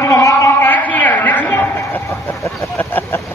तुम हमारा पाँव पैर क्यों रहे हो?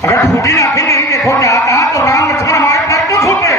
अगर फूटी आंखें नहीं देखो चाहता तो राम लक्ष्मण हमारे पैर क्यों छूटे?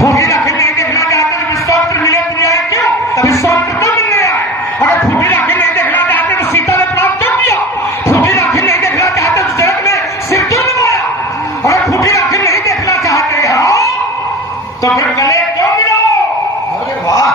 फूटी आंखें नहीं देखना चाहते तो विश्वामित्र मिले तुझे आए क्यों? विश्वामित्र क्यों मिलने आए? अगर फूटी आंखें नहीं देखना चाहते तो सीता ने प्राप्त क्यों किया? फूटी आंखें नहीं देखना चाहते तो जनक ने सिर क्यों निभाया? अगर फूटी आंखें नहीं देखना चाहते हाँ तो फिर गले क्यों मिलो? अरे वाह,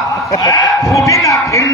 फूटी नाखिन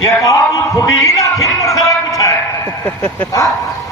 ये कहा फूटी नाखिन मसला कुछ है।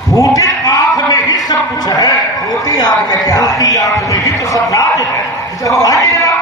फूटी आंख में ही सब कुछ है। मोती आग में क्या है? फूटी आंख में ही तो सब राज है। जो भाई जरा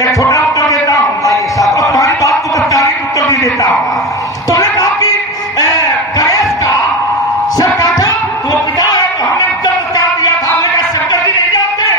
एक छोटा उत्तर देता हूँ और तुम्हारी बात को विस्तारित उत्तर भी देता हूँ। तुमने कहा कि गणेश का सर काटा वो पिता है तो हमने उत्तर विस्तार दिया था। हमने कहा शंकर जी नहीं जानते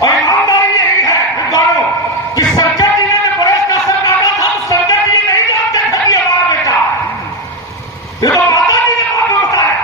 और ईमानदारी यही है विद्वानों कि शंकर जी ने गणेश का सर काटा था तो शंकर जी नहीं जानते थे कि हमारा बेटा ये तो माता जी ने बात बताया।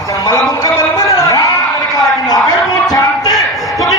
अच्छा मलमुक्का मलमन अगर वो जानते क्योंकि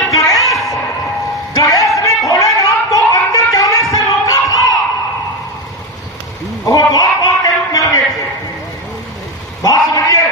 गणेश ने भोलेनाथ को अंदर जाने से रोका था। वो द्वारपाल के रूप में लगे थे। बात समझिए,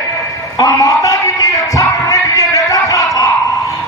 और माता जी की रक्षा करने के लिए बेटा खड़ा था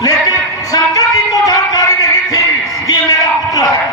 लेकिन शंकर जी को जानकारी नहीं थी कि ये मेरा पुत्र है।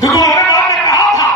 क्योंकि उन्होंने बाद में कहा था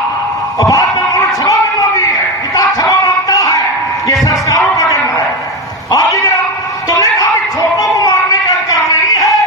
और बाद में उन्होंने क्षमा भी मांगी है। पिता क्षमा मांगता है, ये संस्कारों का जन्म है। आगे जरा तुमने कहा कि छोटों को मारने का अधिकार नहीं है।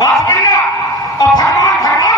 बात बढ़िया, और भगवान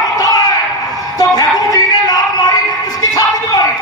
होता है तो भैगू जी ने लात मारी किसकी छाती में मारी?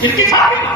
किसकी छाती में?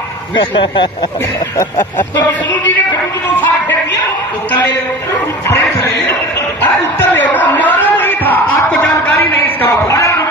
तो विष्णु जी ने भैगू जी को उठा के फेंक दिया। उत्तर ले लो, अरे उत्तर ले लो। मारा नहीं था, आपको जानकारी नहीं इसका मतलब।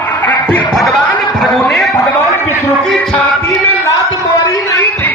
भगवान भगु ने भगवान विष्णु की छाती में लात मारी नहीं थी।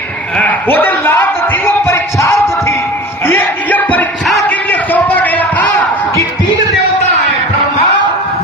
वो जो लात थी वो परीक्षार्थ थी। ये परीक्षा के लिए सौंपा गया था कि 3 देवता हैं, ब्रह्मा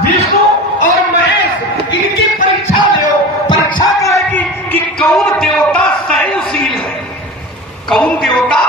विष्णु और महेश, इनकी परीक्षा लो। परीक्षा क्या है कि कौन देवता सहनशील है, कौन देवता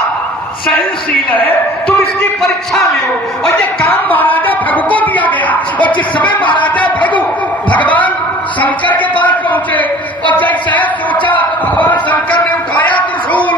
सहनशील है, तुम इसकी परीक्षा लो। और ये काम महाराजा भृगु को दिया गया। और जिस समय महाराजा भृगु भगवान शंकर के पास पहुंचे और जैसे सोचा तो भगवान शंकर ने उठाया त्रिशूल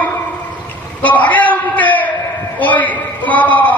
तो भागे उनके ओए तुम्हारा बाबा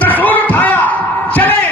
त्रिशूल उठाया चले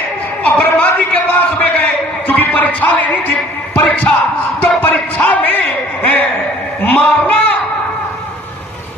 और ब्रह्मा जी के पास में गए क्योंकि परीक्षा लेनी थी। परीक्षा तो परीक्षा में मारना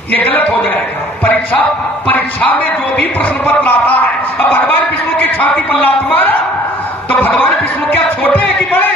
ये गलत हो जाएगा। परीक्षा में जो भी प्रश्न पत्र आता है, अब भगवान विष्णु की छाती पर लात मारा तो भगवान विष्णु क्या छोटे हैं कि बड़े?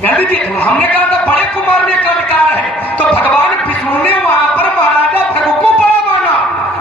हमने कहा था बड़े को मारने का अधिकार है तो भगवान विष्णु ने वहां पर महाराजा भृगु को बड़ा माना।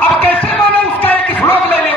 अब कैसे माना उसका एक श्लोक ले लो,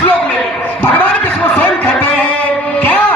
श्लोक ले लो। भगवान विष्णु स्वयं कहते हैं क्या?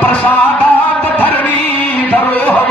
प्रसादात धरणी धरोहर।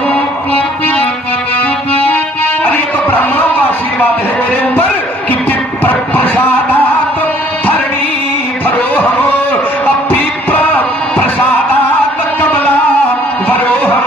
अरे ये तो ब्राह्मणों का आशीर्वाद है मेरे ऊपर कि प्रसादात धरणी धरोहर। प्रसादात कमला धरोहर।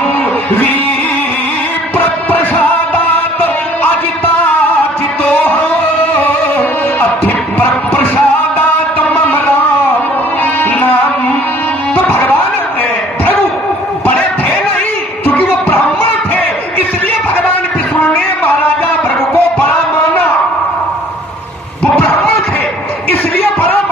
प्रसादात अजिताजितोहर। प्रसादात मम नाम। तो भगवान भृगु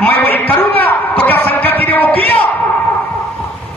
मैं वही करूंगा। तो क्या शंकर जी ने वो किया?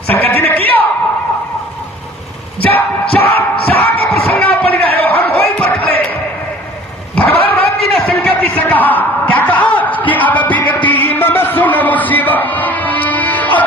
शंकर जी ने किया? जहां का प्रसंग आप पढ़ रहे हो, हम वहीं पर खड़े। भगवान राम जी ने शंकर जी से कहा, क्या कहा कि अब विनती मम सुनो शिव,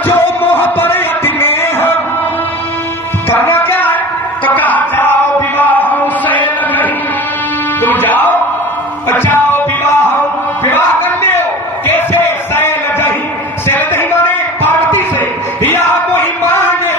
जो मोह पर अति में करना क्या है? तो कहा जाओ विवाह शैल नहीं, तुम जाओ विवाह कर दो। कैसे? शैल दही माने पार्वती से, या कोई मांगे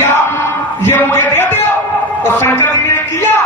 या ये मुझे दे दो। तो शंकर जी ने किया,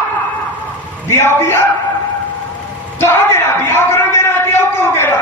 ब्याह दिया। कहां गिरा? ब्याह करेंगे ना, ब्याह क्यों गिरा?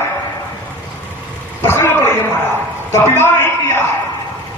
प्रसन्न पड़ी हमारा, तो विवाह नहीं किया है।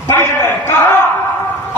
बैठ गए कहा?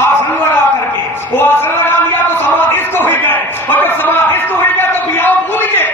आसन लगा करके। वो आसन लगा लिया तो समाधिस्थ हो गए, और जब समाधिस्थ हो गए तो ब्याह भूल गए।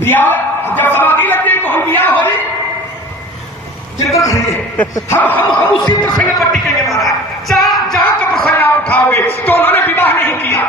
ब्याह जब समाधि लग गई तो हम ब्याह हो रही चिंता करिए। हम उसी प्रसंग पर टिकेंगे महाराज। जहां का प्रसंग आप उठाओगे तो उन्होंने विवाह नहीं किया।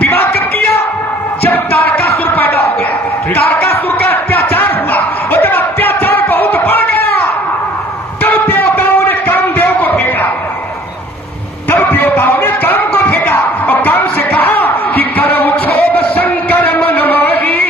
विवाह कब किया? जब तारकासुर पैदा हो गया, तारकासुर का अत्याचार हुआ, और जब अत्याचार बहुत बढ़ गया तब देवताओं ने कामदेव को भेजा। और काम से कहा कि करो क्षोभ शंकर मन माही,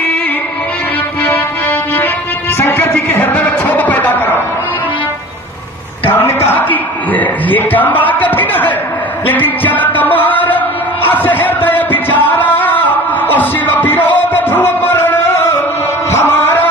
शंकर जी के हृदय में क्षोभ पैदा करो। काम ने कहा कि ये काम बड़ा कठिन है, लेकिन चलत मार अस हृदय विचारा, और शिव विरोध ध्रुव मरण हमारा।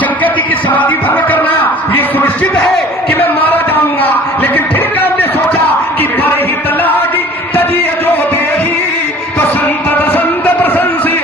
शंकर जी की समाधि भंग करना ये सुनिश्चित है कि मैं मारा जाऊंगा, लेकिन फिर काम ने सोचा कि बड़े ही तलागी तजिए जो देही, तो संत प्रशंसी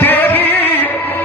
देही।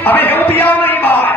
अबे है ब्याह नहीं बात,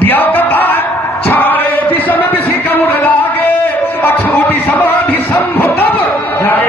ब्याह का बात छाड़े विषम विषि कमुड़ लागे, और छोटी समाधि शंभु तब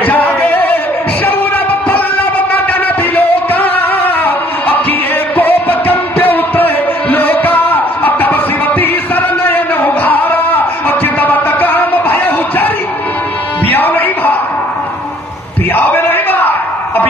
जागे। शौरभ पल्लव नटन बिलोका, और किए कोप कंप्य उतरे लोका, और तब शिवती सर नयन उघारा, और चितवत काम भयहु चरी। ब्याह नहीं भा, ब्याह में नहीं भा। अब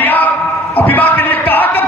विवाह के लिए कहा कब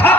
था?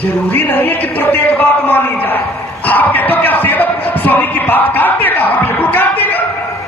जरूरी नहीं है कि प्रत्येक बात मानी जाए। आप कहते हो क्या सेवक स्वामी की बात काट देगा? हाँ बिल्कुल काट देगा।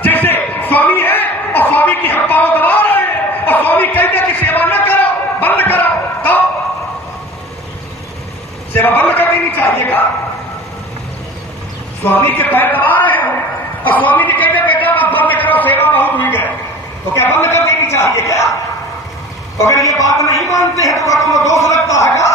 जैसे स्वामी है और स्वामी की हम पांव दबा रहे हैं, और स्वामी कहते कि सेवा न करो, बंद करो, तो सेवा बंद कर देनी चाहिए का? स्वामी के पैर दबा रहे हो और स्वामी जी कहते बेटा मत बंद करो, सेवा बहुत हुई गए, तो क्या बंद कर देनी चाहिए क्या? अगर ये बात नहीं मानते हैं तो क्या तुम्हें दोष लगता है क्या?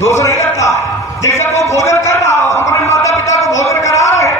दोष नहीं लगता है। जैसे कोई भोजन कर रहा हो, हम अपने माता पिता को भोजन करा रहे हैं,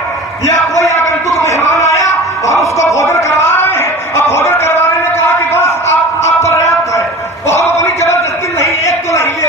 या कोई आगंतुक मेहमान आया तो हम उसको भोजन करवा रहे हैं, और भोजन करवाने में कहा कि बस आप पर्याप्त है, और हम अपनी जबरदस्ती नहीं, एक तो नहीं ले,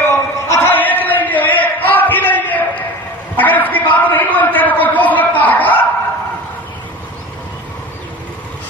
अच्छा एक नहीं ले, एक आप ही नहीं ले। अगर उसकी बात नहीं मानते तो कोई दोष लगता है क्या?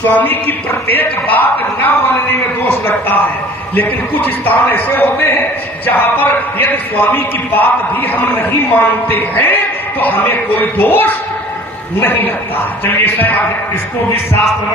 स्वामी की प्रत्येक बात न मानने में दोष लगता है, लेकिन कुछ स्थान ऐसे होते हैं जहां पर यदि स्वामी की बात भी हम नहीं मानते हैं तो हमें कोई दोष नहीं लगता है। चलिए इसको भी शास्त्र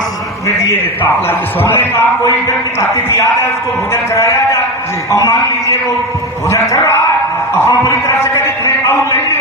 में दिए देता हूँ। हमने कहा कोई व्यक्ति अतिथि आ जाए, उसको भोजन कराया जाए, और मान लीजिए वो भोजन कर रहा है और हम पूरी तरह से कहते हैं और लेंगे,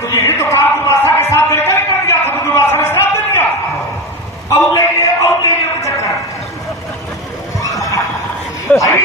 तो यही तो काम दुर्वासा के साथ लेकर कर दिया था, तो दुर्वासा में श्राप दे दिया, और लेंगे चक्कर।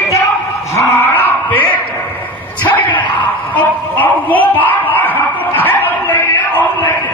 जब हमारा पेट छक गया और वो बार बार हमको कहे और लेंगे,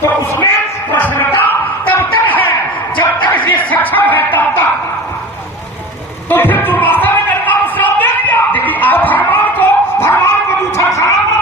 तो उसमें प्रसन्नता तब तक है जब तक ये सक्षम है, तब तक। तो फिर दुर्वासा ने करना श्राप दे दिया। देखिए आप भगवान को जूठा खाना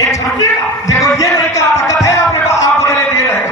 एक समझिएगा। देखो ये नहीं कहा था, कथा आपने आप बोले दे रहे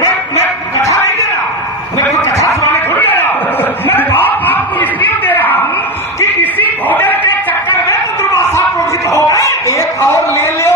मैं कथा नहीं दे रहा, मैं कोई कथा सुनाने थोड़ी आ रहा हूं। मैं बात आपको इसलिए दे रहा हूं कि इसी भोजन के चक्कर में तो दुर्वासा क्रोधित हो गए। एक और ले लो,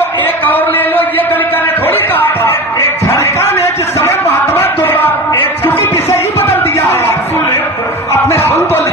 ये गणिका ने थोड़ी कहा था। गणिका ने जिस समय महात्मा दुर्वासा क्योंकि विषय ही बदल दिया है, सुन ले अपने सुन तो ले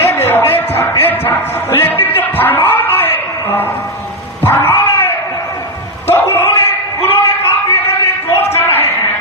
लेकिन जब भगवान आए तो उन्होंने कहा कि अगर ये क्रोध कर रहे हैं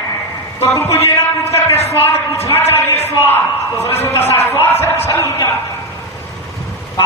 तो तुमको ये ना पूछ करके स्वाद पूछना चाहिए, स्वाद। तो स्वाद से पूछा क्या?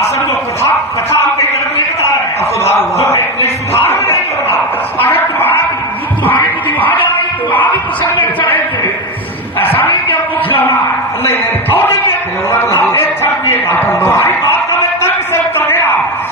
समझो कथा हम कहीं गलत नहीं बता रहे हैं, सुधार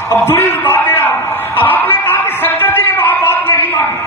अब जुड़ी हुई बात दे रहा हूं। अब आपने कहा कि शंकर जी ने वहां बात नहीं मानी,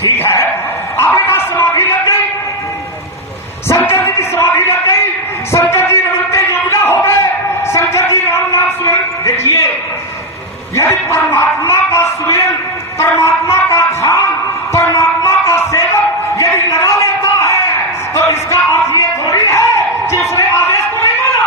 ठीक है, आपने कहा समाधि लग गई, शंकर जी की समाधि लग गई, शंकर जी रमनते यमुना हो गए, शंकर जी राम नाम सुन। देखिए, यदि परमात्मा का सुमिरन, परमात्मा का ध्यान, परमात्मा का सेवक यदि लगा लेता है तो इसका अर्थ ये थोड़ी है कि उसने आदेश को नहीं माना।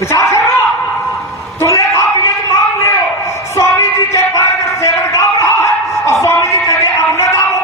विचार करना, तुमने कहा कि यदि मान ले स्वामी जी के पैर में सेवक डाल रहा है और स्वामी जी कहे अब न डालो,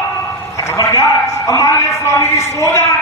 बढ़िया। अब मान लिया स्वामी जी सो जाए,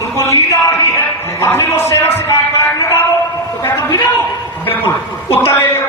उनको नींद आ रही है, अपने लोग सेवक से कहा पैर न डालो, तो कहते भी डालो। बिल्कुल, उत्तर ले लो,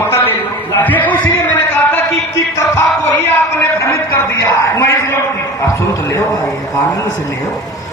उत्तर ले लो। देखो, इसलिए मैंने कहा था कि कथा को ही आपने भ्रमित कर दिया है। मैं इस लोग आप सुन तो ले भाई, आनंद से ले,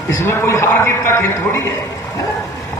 इसमें कोई हार जीत का खेल थोड़ी है।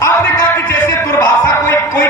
आपने कहा कि जैसे दुर्भाषा कोई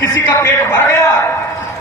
किसी का पेट भर गया है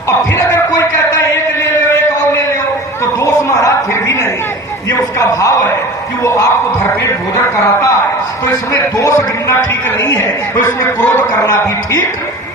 और फिर अगर कोई कहता है एक ले लो, एक और ले लो, तो दोष महाराज फिर भी नहीं है। ये उसका भाव है कि वो आपको भरपेट भोजन कराता है, तो इसमें दोष गिनना ठीक नहीं है, तो इसमें क्रोध करना भी ठीक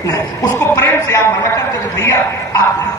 नहीं। उसको प्रेम से आप मना करते तो भैया आप नहीं।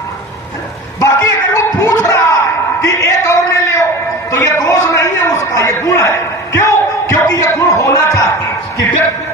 बाकी अगर वो पूछ रहा है कि एक और ले लो, तो ये दोष नहीं है उसका, ये गुण है। क्यों? क्योंकि ये गुण होना चाहिए कि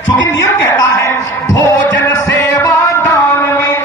चूंकि नियम कहता है भोजन सेवा दान में,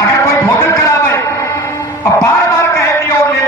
अगर कोई भोजन करावे और बार बार कहे कि और ले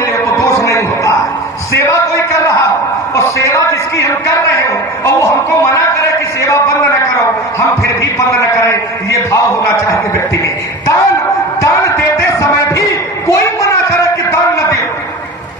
ले तो दोष नहीं होता है। सेवा कोई कर रहा हो और सेवा जिसकी हम कर रहे हो और वो हमको मना करे कि सेवा बंद न करो, हम फिर भी बंद न करें, ये भाव होना चाहिए व्यक्ति में। दान देते समय भी कोई मना करे कि दान न दे,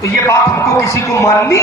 तो ये बात हमको किसी को माननी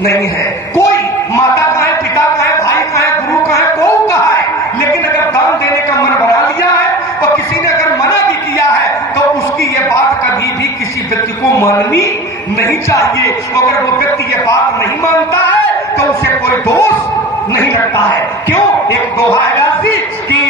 नहीं है। कोई माता का है, पिता का है, भाई का है, गुरु का है, कौ का है, लेकिन अगर दान देने का मन बना लिया है और किसी ने अगर मना भी किया है तो उसकी ये बात कभी भी किसी व्यक्ति को माननी नहीं चाहिए। अगर वो व्यक्ति ये बात नहीं मानता है तो उसे कोई दोष नहीं लगता है। क्यों? एक दोहा है राशि कि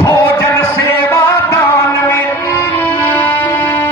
भोजन सेवा दान में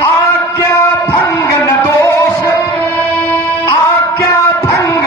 आज्ञा भंग न दोष, आज्ञा भंग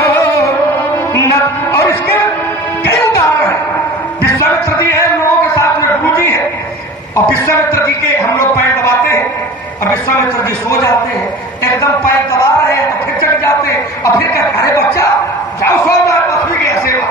न। और इसके कई उदाहरण है। विश्वामित्र जी है, लोगों के साथ में गुरु जी है, और विश्वामित्र जी के हम लोग पैर दबाते हैं और विश्वामित्र जी सो जाते हैं, एकदम पैर दबा रहे हैं तो फिर चढ़ जाते हैं और फिर कहते अरे बच्चा जाओ सो जाओ, बस हुई गया सेवा।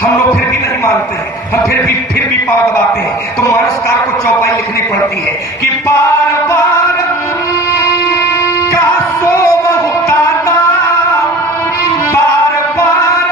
हम लोग फिर भी नहीं मानते हैं, हम फिर भी पांव दबाते हैं। तो मानसकार को चौपाई लिखनी पड़ती है कि बार बार का सो बहुता ना, बार बार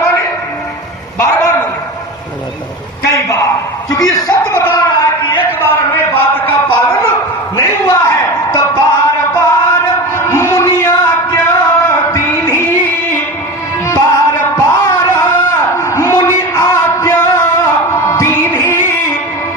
माने कई बार, क्योंकि ये सत्य बता रहा है कि एक बार में बात का पालन नहीं हुआ है, तो बार बार मुनिया क्या दीनी, बार बार मुनि आज्ञा दीनी,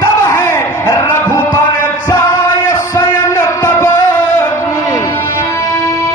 तब है रघुबर जाय शयन तब।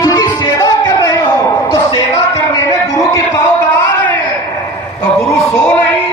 क्योंकि सेवा कर रहे हो तो सेवा करने में गुरु के पांव दबा रहे हैं, तो गुरु सो नहीं,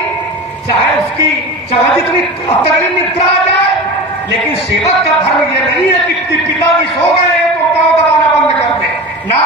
चाहे जितनी तगड़ी निद्रा आ जाए, लेकिन सेवक का धर्म यह नहीं है कि पिताजी सो गए तो पांव दबाना बंद कर दे ना,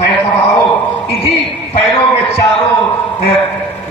पैर दबाओ। इन्हीं पैरों में चारों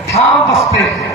धाम बसते हैं,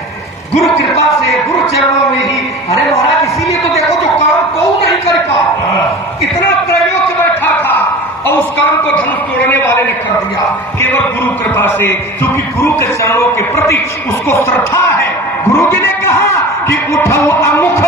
गुरु कृपा से, गुरु चरणों में ही। अरे महाराज, इसीलिए तो देखो जो काम को नहीं कर पाया, इतना त्रैलोक्य बैठा था और उस काम को धनुष तोड़ने वाले ने कर दिया केवल गुरु कृपा से, क्योंकि गुरु के चरणों के प्रति उसको श्रद्धा है। गुरु जी ने कहा कि उठो अमुख,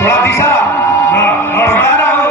थोड़ा दिशा पकड़ा रहा हो,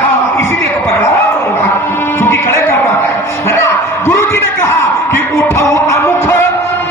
हाँ इसीलिए तो पकड़ा रहा हूं, क्योंकि खड़े करना है ना। गुरु जी ने कहा कि उठो अमुख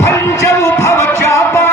भंजव भव चापा,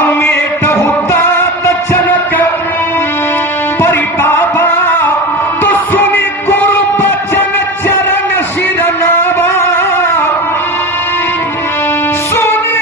अमेट हुतात जनक परितापा, तो सुनि गुरु बचन चरण शिरनावा, सुनि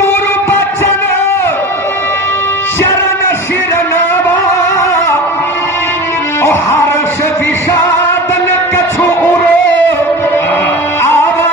गुरु बचन चरण शिरनावा, और हर्ष विषादन कछु उरो आवा।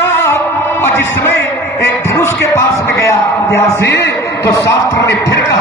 और जिसमें एक धनुष के पास में गया व्यास, तो शास्त्र ने फिर कहा